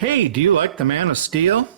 Hey, do you like the Man of Steel?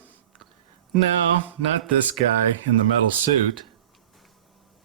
No, not this guy in the metal suit.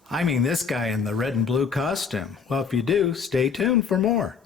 I mean this guy in the red and blue costume. Well, if you do, stay tuned for more.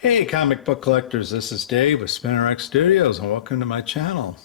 Hey, comic book collectors, this is Dave with SuperRus Studios, and welcome to my channel.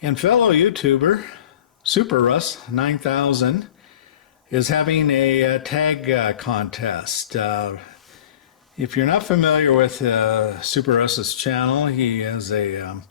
And fellow YouTuber, SuperRus 9000, is having a tag contest. If you're not familiar with SuperRus's channel, he is a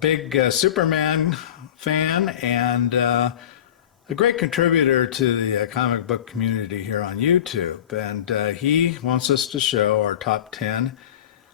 big Superman fan and a great contributor to the comic book community here on YouTube, and he wants us to show our top 10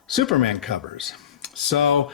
Superman covers. So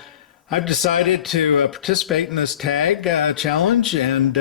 I've decided to participate in this tag challenge, and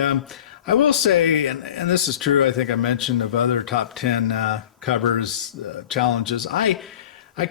I will say, and this is true, I think I mentioned of other top 10 covers challenges, I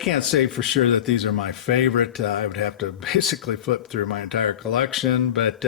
can't say for sure that these are my favorite. I would have to basically flip through my entire collection, but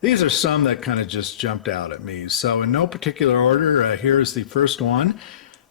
these are some that kind of just jumped out at me. So in no particular order, here's the first one.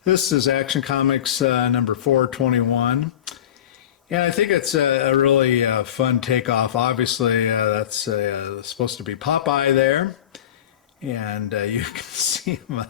This is Action Comics number 421. And I think it's a really fun takeoff. Obviously, that's supposed to be Popeye there. And you can see him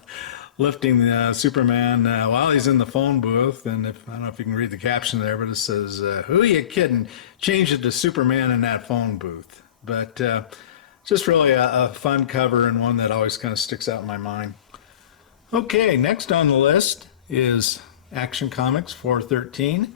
lifting Superman while he's in the phone booth. And I don't know if you can read the caption there, but it says, "Who are you kidding? Change it to Superman in that phone booth." But just really a fun cover and one that always kind of sticks out in my mind. Okay, next on the list is Action Comics 413.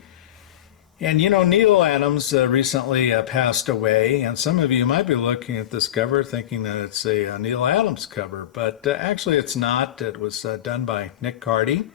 And you know, Neil Adams recently passed away, and some of you might be looking at this cover thinking that it's a Neil Adams cover, but actually it's not. It was done by Nick Cardy.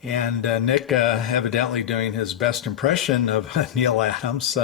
And Nick evidently doing his best impression of Neil Adams.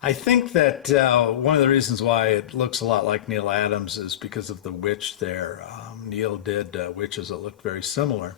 I think that one of the reasons why it looks a lot like Neil Adams is because of the witch there. Neil did witches that looked very similar.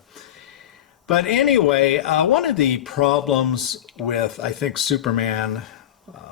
But anyway, one of the problems with, I think, Superman,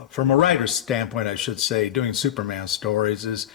from a writer's standpoint, I should say, doing Superman stories is,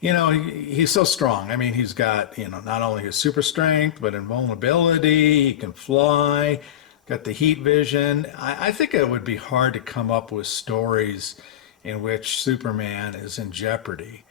you know, he's so strong. I mean, he's got, you know, not only his super strength, but invulnerability, he can fly, got the heat vision. I think it would be hard to come up with stories in which Superman is in jeopardy.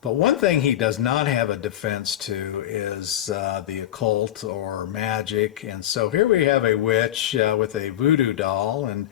But one thing he does not have a defense to is the occult or magic. And so here we have a witch with a voodoo doll, and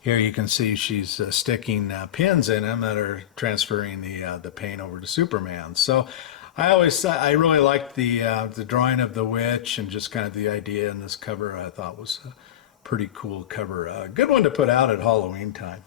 here you can see she's sticking pins in him that are transferring the pain over to Superman. So I really liked the drawing of the witch, and just kind of the idea in this cover I thought was pretty cool cover. Good one to put out at Halloween time.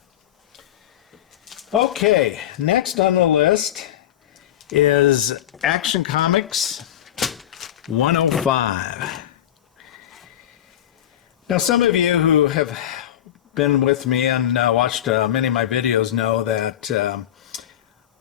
Okay, next on the list is Action Comics 105. Now, some of you who have been with me and watched many of my videos know that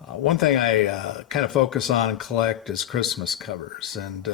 one thing I kind of focus on and collect is Christmas covers. And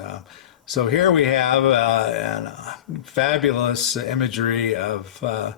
so here we have fabulous imagery of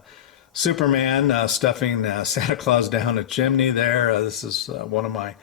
Superman stuffing Santa Claus down a chimney there. This is one of my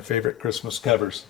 favorite Christmas covers.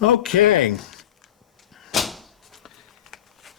Okay.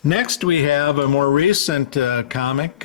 Next we have a more recent comic.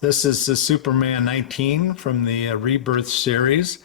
This is the Superman 19 from the Rebirth series,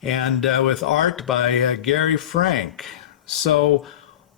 and with art by Gary Frank. So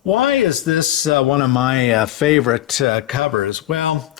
why is this one of my favorite covers? Well,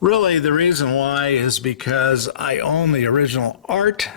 really the reason why is because I own the original art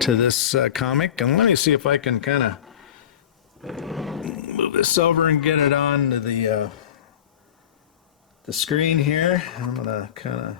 to this comic, and let me see if I can kind of move this over and get it on to the screen here. I'm gonna kind of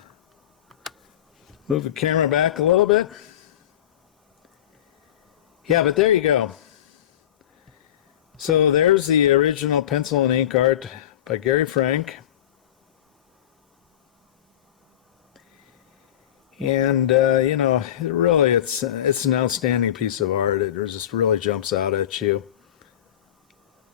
move the camera back a little bit. Yeah, but there you go. So there's the original pencil and ink art by Gary Frank. And you know, really, it's an outstanding piece of art. It just really jumps out at you.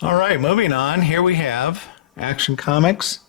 All right, moving on. Here we have Action Comics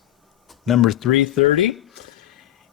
number 330.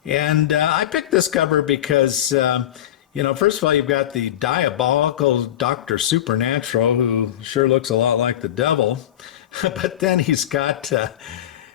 And I picked this cover because, you know, first of all, you've got the diabolical Dr. Supernatural, who sure looks a lot like the devil. But then he's got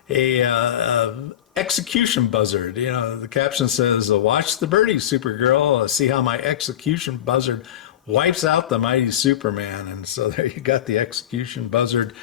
a execution buzzard. You know, the caption says, "Watch the birdies, Supergirl. See how my execution buzzard wipes out the mighty Superman." And so there you got the execution buzzard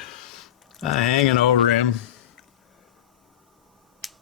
hanging over him.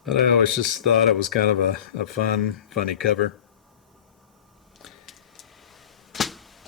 But I always just thought it was kind of a funny cover.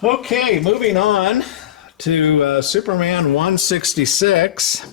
Okay, moving on to Superman 166.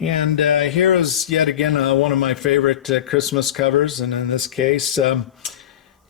And here is yet again one of my favorite Christmas covers. And in this case,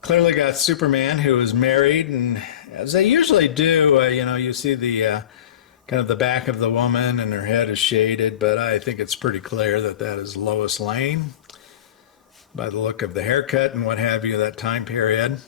clearly got Superman, who is married. And as they usually do, you know, you see the kind of the back of the woman and her head is shaded, but I think it's pretty clear that that is Lois Lane by the look of the haircut and what have you, that time period.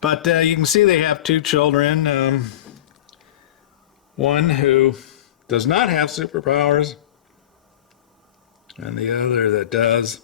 But you can see they have two children, one who does not have superpowers and the other that does.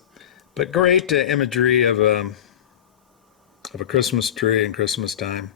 But great imagery of a Christmas tree and Christmas time.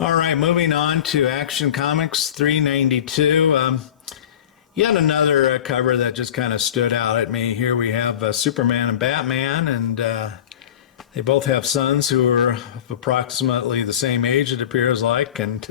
All right, moving on to Action Comics 392. Yet another cover that just kind of stood out at me. Here we have Superman and Batman, and they both have sons who are of approximately the same age, it appears like. And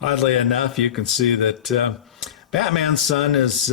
oddly enough, you can see that Batman's son is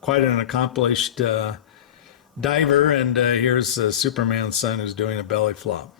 quite an accomplished diver, and here's Superman's son who's doing a belly flop.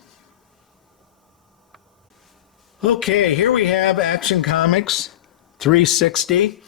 Okay, here we have Action Comics 360,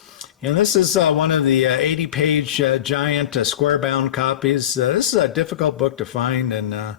and this is one of the 80-page giant square-bound copies. This is a difficult book to find in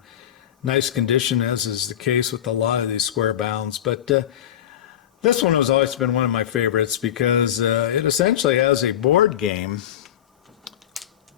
nice condition, as is the case with a lot of these square bounds, but this one has always been one of my favorites because it essentially has a board game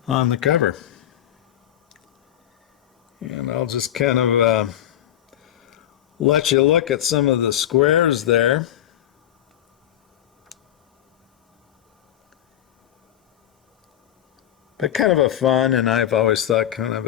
on the cover. And I'll just kind of let you look at some of the squares there. But kind of a fun, and I've always thought kind of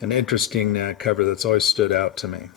an interesting cover that's always stood out to me.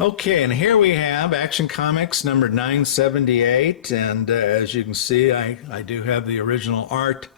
Okay, and here we have Action Comics number 978, and as you can see, I do have the original art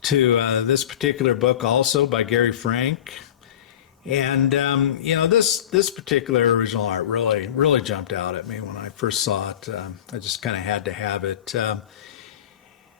to this particular book also by Gary Frank. And you know, this particular original art really jumped out at me when I first saw it. I just kind of had to have it.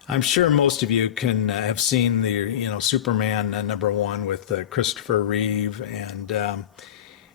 I'm sure most of you can have seen the Superman number 1 with Christopher Reeve, and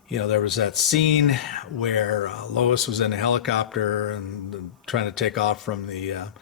you know, there was that scene where Lois was in a helicopter and trying to take off from the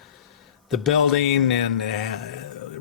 building and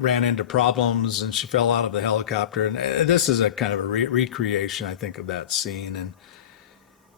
ran into problems, and she fell out of the helicopter. And this is a kind of a recreation, I think, of that scene. And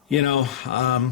you know,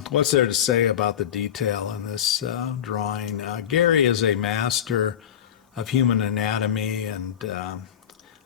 what's there to say about the detail in this drawing? Gary is a master of human anatomy, and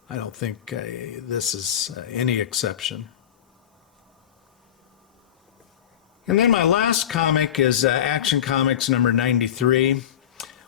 I don't think this is any exception. And then my last comic is Action Comics number 93.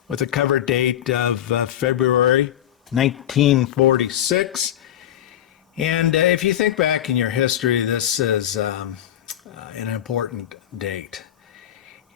With a cover date of February 1946. And if you think back in your history, this is an important date.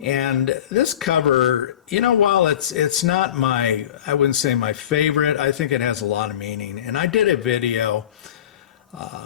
And this cover, you know, while it's not I wouldn't say my favorite, I think it has a lot of meaning. And I did a video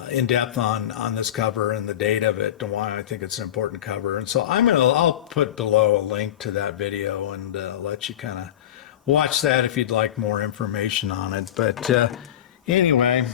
in depth on this cover and the date of it and why I think it's an important cover. And so I'll put below a link to that video and let you kind of watch that if you'd like more information on it. But anyway,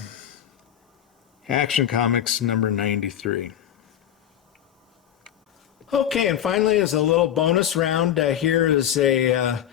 Action Comics number 93. Okay, and finally, as a little bonus round, here is a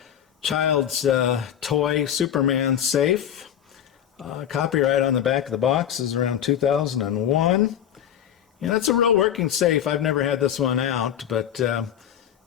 child's toy Superman safe. Copyright on the back of the box is around 2001. And it's a real working safe. I've never had this one out, but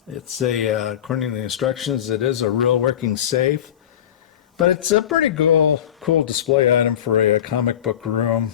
It's according to the instructions, it is a real working safe, but it's a pretty cool display item for a comic book room.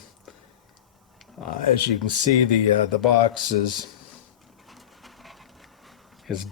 As you can see, the box is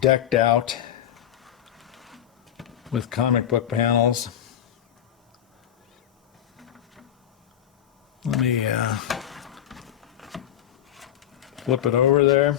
decked out with comic book panels. Let me flip it over there.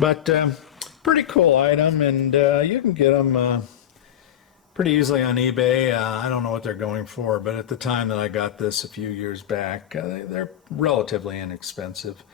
But pretty cool item, and you can get them pretty easily on eBay. I don't know what they're going for, but at the time that I got this a few years back, they're relatively inexpensive.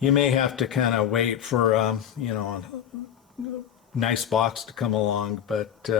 You may have to kind of wait for a nice box to come along, but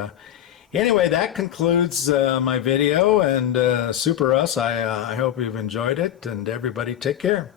anyway, that concludes my video, and SuperRus. I hope you've enjoyed it, and everybody take care.